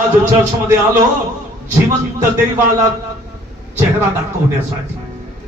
आज चर्च मध्ये आलो जिवंत देवाला चेहरा दाखवण्यासाठी,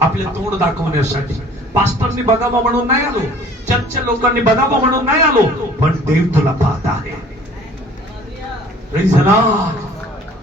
आपले तोंड दाखवण्यासाठी. पास्टरनी बघावं म्हणून नाही आलो, चर्चच्या लोकांनी बघावं म्हणून नाही आलो, पण देव तुला पाहत आहे.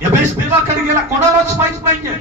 यबेस देवाकडे गेला, कोणालाच माहित नाहीये.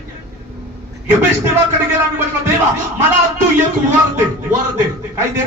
यबेस देवाकडे गेला आणि म्हटलं, देवा मला तू एक वर दे. वर दे. काय दे?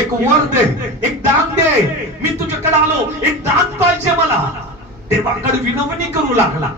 एक वर दे, एक दान दे. मी तुझ्याकडे आलो, एक दान पाहिजे मला. देवाकडे विनवणी करू लागला,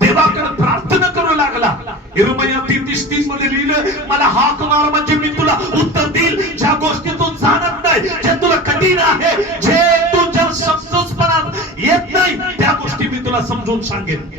देवाकडे प्रार्थना करू लागला. यिर्मया 33:3 मध्ये लिहिलं, मला हाक मार म्हणजे मी तुला उत्तर देईल. ज्या गोष्टी तू जाणत नाही, जे तुला कठीण आहे, जे तुझ्या समजूतपणात येत नाही, त्या गोष्टी मी तुला समजून सांगेन.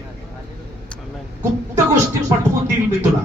गुप्त गोष्टी पटवून देईल मी तुला.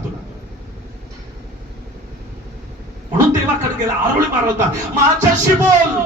म्हणून देवाकडे गेला, आरोळी मारत होता, माझ्याशी बोल,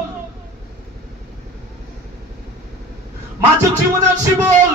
माझ्या जीवनाशी बोल.